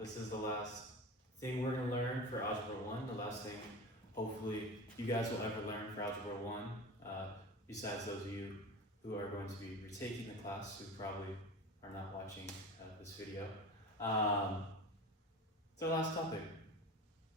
This is the last thing we're going to learn for Algebra 1, the last thing hopefully you guys will ever learn for Algebra 1, besides those of you who are going to be retaking the class, who probably are not watching this video. It's our last topic.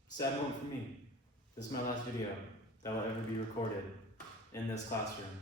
Sad moment for me. This is my last video that will ever be recorded in this classroom.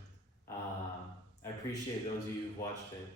I appreciate those of you who've watched it.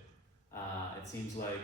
It seems like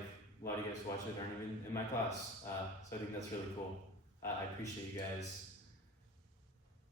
a lot of you guys watch it aren't even in my class, so I think that's really cool. I appreciate you guys.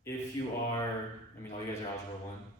If you are, all you guys are Algebra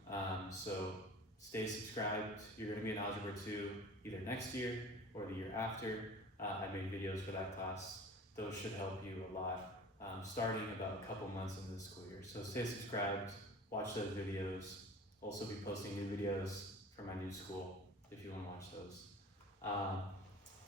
1, so stay subscribed. You're going to be in Algebra 2 either next year or the year after. I made videos for that class. Those should help you a lot, starting about a couple months into the school year. So stay subscribed, watch those videos. Also be posting new videos for my new school if you want to watch those.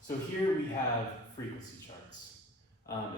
So here we have frequency charts.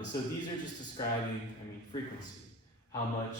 So these are just describing, frequency, how much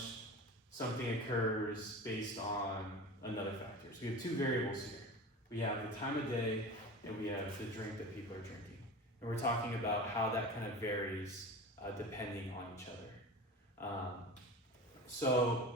something occurs based on another factor. So we have two variables here. We have the time of day and we have the drink that people are drinking. And we're talking about how that kind of varies depending on each other. So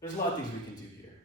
there's a lot of things we can do here.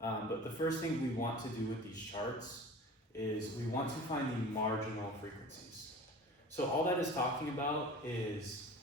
But the first thing we want to do with these charts is we want to find the marginal frequencies. So all that is talking about is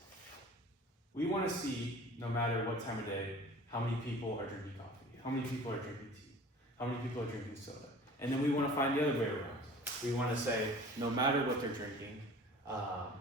we want to see, no matter what time of day, how many people are drinking coffee, how many people are drinking tea, how many people are drinking soda. And then we want to find the other way around. We want to say, no matter what they're drinking, how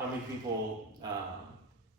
many people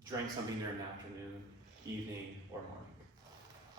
drank something during the afternoon, evening, or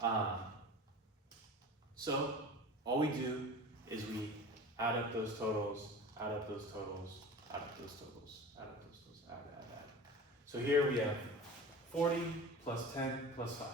morning. So all we do is we add up those totals, add up those totals, add up those totals, add up those totals, add. So here we have 40 plus 10 plus 5.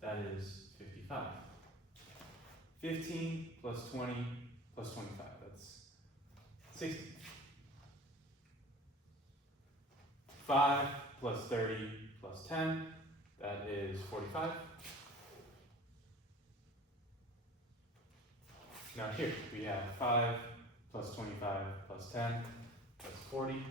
That is 55. 15 plus 20 plus 25. That's 60. 5 plus 30 plus 10. That is 45. Now here we have 5 plus 25 plus 10 plus 40.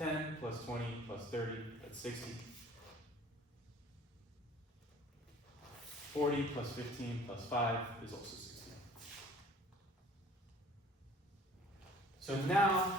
10 plus 20 plus 30, that's 60. 40 plus 15 plus 5 is also 60. So now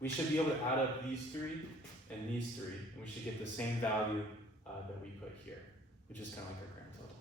we should be able to add up these three and these three, and we should get the same value that we put here, which is kind of like our grand total.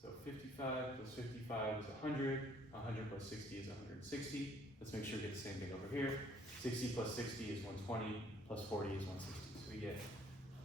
So 55 plus 55 is 100. 100 plus 60 is 160. Let's make sure we get the same thing over here. 60 plus 60 is 120, plus 40 is 160. So we get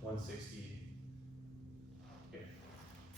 160 here.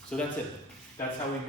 So that's it. That's how we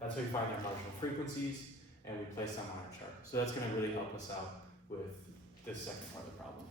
that's how we find our marginal frequencies and we place them on our chart. So that's gonna really help us out with this second part of the problem.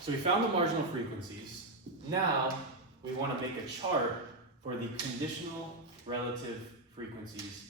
So we found the marginal frequencies. Now we wanna make a chart for the conditional relative frequencies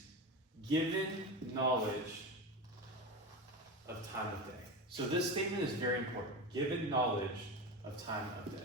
given knowledge of time of day. So this statement is very important. Given knowledge of time of day.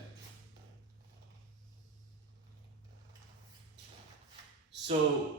So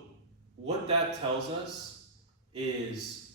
what that tells us is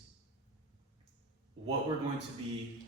what we're going to be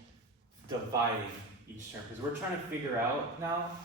dividing each term. Because we're trying to figure out now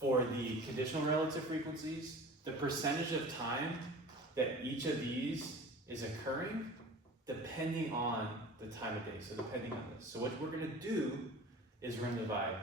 for the conditional relative frequencies, the percentage of time that each of these is occurring depending on the time of day, so depending on this. So what we're gonna do is we're gonna divide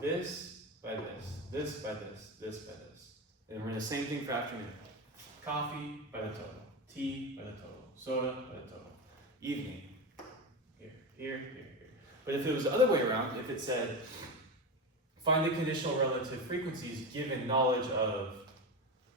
this by this, this by this, this by this. And we're gonna do the same thing for afternoon. Coffee by the total, tea by the total, soda by the total. Evening, here. But if it was the other way around, if it said, find the conditional relative frequencies given knowledge of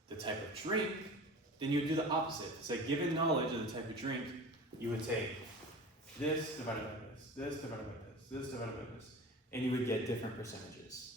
the type of drink, then you would do the opposite. It's like given knowledge of the type of drink, you would take this divided by this divided by this divided by this, and you would get different percentages.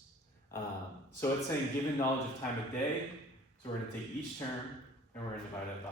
So it's saying given knowledge of time of day, so we're going to take each term and we're going to divide it by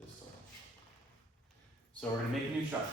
this total. So we're going to make a new chart.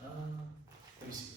Let me see.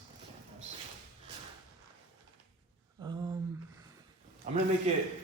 I'm going to make it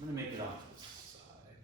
I'm gonna make it off to the side.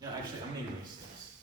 No, actually, I'm gonna erase this.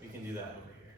We can do that over here.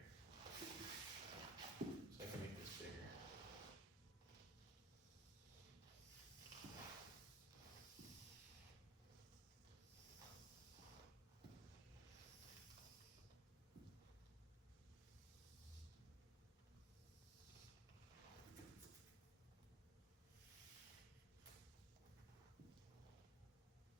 So I can make this bigger.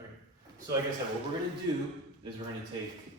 Okay. So like I said, what we're gonna do is we're gonna take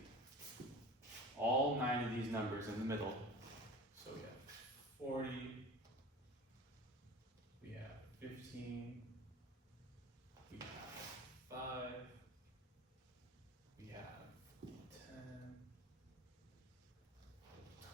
all 9 of these numbers in the middle. So we have 40, we have 15, we have 5, we have 10,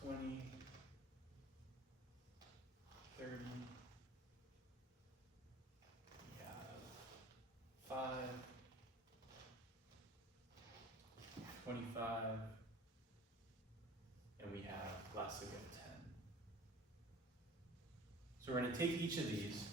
20, 30, we have 5, 25, and we have, lastly, we have 10. So we're going to take each of these,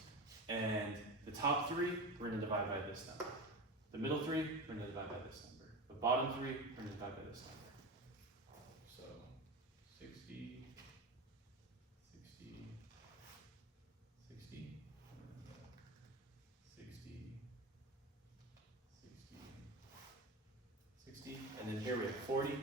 and the top 3, we're going to divide by this number. The middle 3, we're going to divide by this number. The bottom 3, we're going to divide by this number. So 60, 60, 60, 60, 60, 60, and then here we have 40.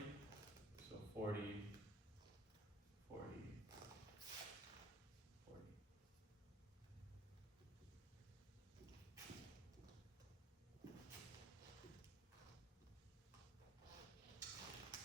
So 40, 40, 40.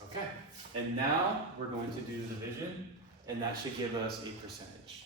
Okay, and now we're going to do division, and that should give us a percentage.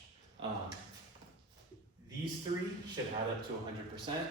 These 3 should add up to 100%.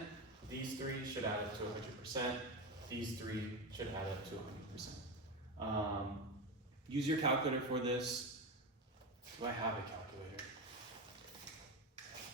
These 3 should add up to 100%. These 3 should add up to 100%. Use your calculator for this. Do I have a calculator?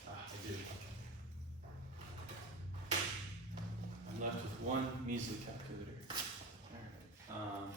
I do. I'm left with one measly calculator. All right.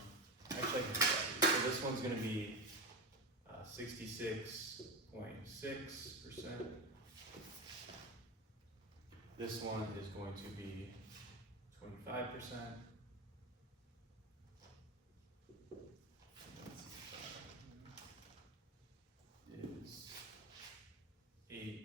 Actually, I can do that. So this one's going to be 66.6%. This one is going to be 25%. Is 8.3%.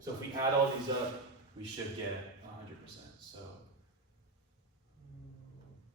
So if we add all these up, we should get 100%. So,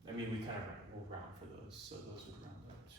I mean, we kind of will round for those, so those would round up to,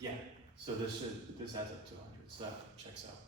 yeah. So this adds up to 100, so that checks out.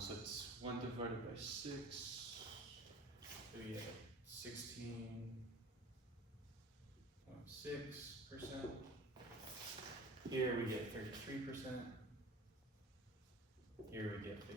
So it's 1 divided by 6, so we get 16.6%. Here we get 33%. Here we get 50%.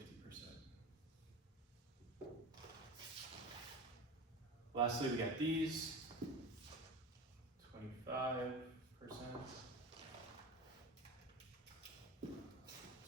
Lastly, we got these, 25%,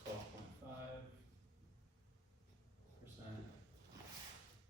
12.5%,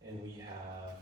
and we have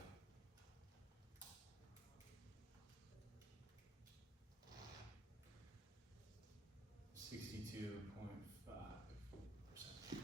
62.5%.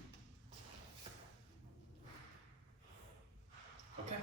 Okay.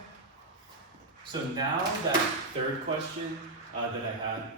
So now that third question that I had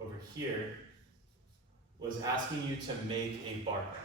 over here was asking you to make a bar graph.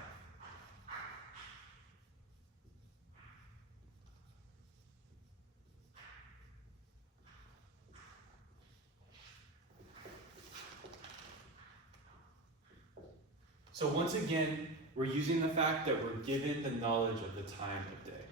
So once again, we're using the fact that we're given the knowledge of the time of day.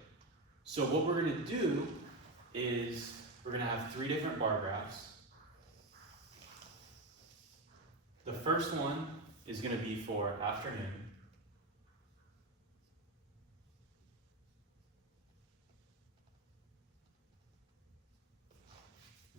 So what we're going to do is we're going to have 3 different bar graphs. The first one is going to be for afternoon.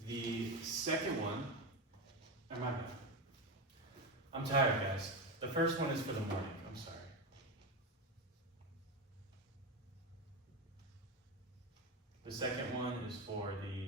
The second one, I'm tired, guys. The first one is for the morning, I'm sorry. The second one is for the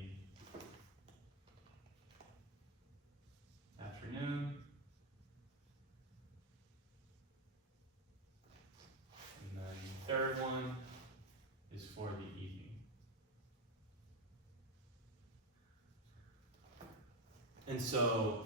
And so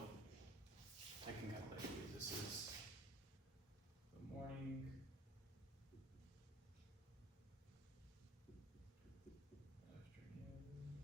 I can kind of label these. This is the morning, afternoon,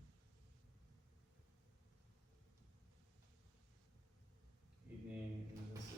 evening, and this is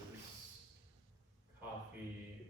coffee,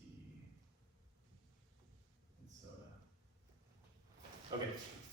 tea, and soda. Okay,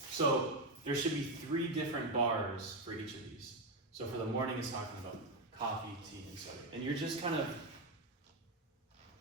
so there should be 3 different bars for each of these. So for the morning, it's talking about coffee, tea, and soda. And you're just kind of,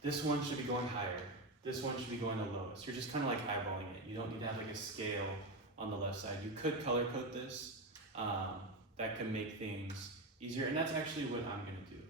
this one should be going higher. This one should be going the lowest. You're just kind of like eyeballing it. You don't need to have like a scale on the left side. You could color code this. That can make things easier. And that's actually what I'm gonna do.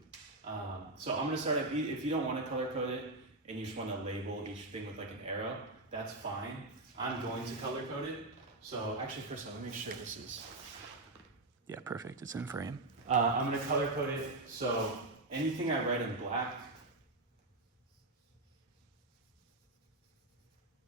So I'm gonna start at, if you don't wanna color code it and you just wanna label each thing with like an arrow, that's fine. I'm going to color code it. So actually, first of all, let me make sure this is, yeah, perfect, it's in frame. I'm gonna color code it, so anything I write in black,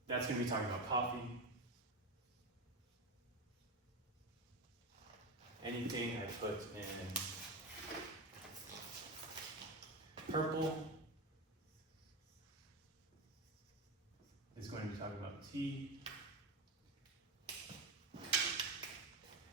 that's gonna be talking about coffee. Anything I put in purple is going to be talking about tea.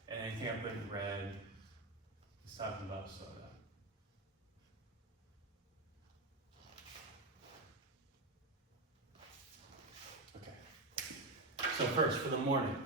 And anything I put in red is talking about soda. Okay. So first, for the morning,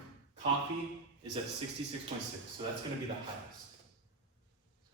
coffee is at 66.6, so that's going to be the highest. So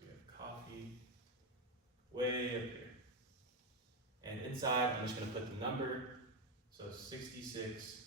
we have coffee way up here. And inside, I'm just going to put the number, so 66.6.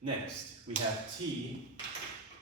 Next, we have tea,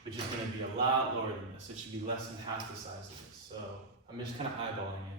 which is going to be a lot lower than this. It should be less than half the size of this. So I'm just kind of eyeballing it.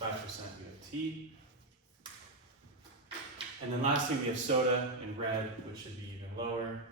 25% we have tea. And then lastly, we have soda in red, which should be even lower,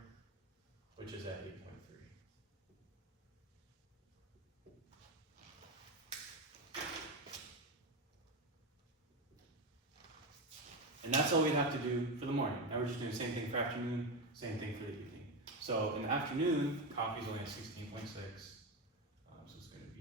which is at 8.3. And that's all we have to do for the morning. Now we're just doing the same thing for afternoon, same thing for the evening. So in the afternoon, coffee is only at 16.6. So it's going to be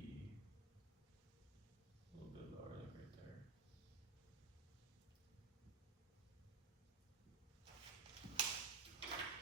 a little bit lower, like right there.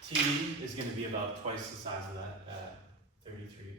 Tea is going to be about twice the size of that at 33.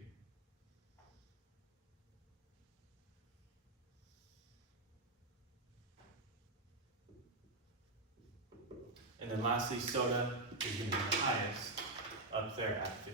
And then lastly, soda is going to be the highest, up there at 50%.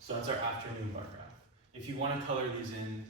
So that's our afternoon bar graph. If you want to color these in,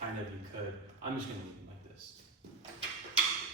kind of, you could. I'm just going to leave them like this.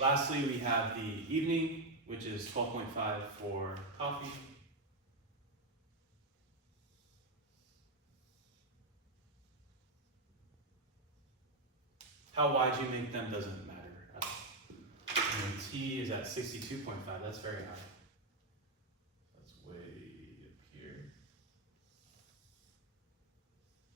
Lastly, we have the evening, which is 12.5 for coffee. How wide you make them doesn't matter. And then tea is at 62.5, that's very high. That's way up here.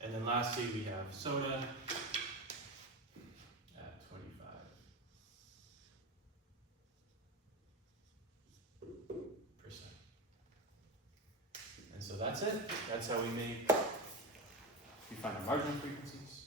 And then lastly, we have soda at 25%. And so that's it. That's how we find our marginal frequencies,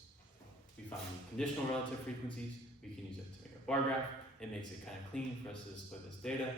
we find conditional relative frequencies, we can use it to make a bar graph. It makes it kind of clean for us to display this data.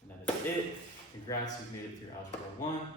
And that is it. Congrats, you've made it through Algebra 1.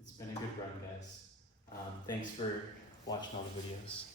It's been a good run, guys. Thanks for watching all the videos.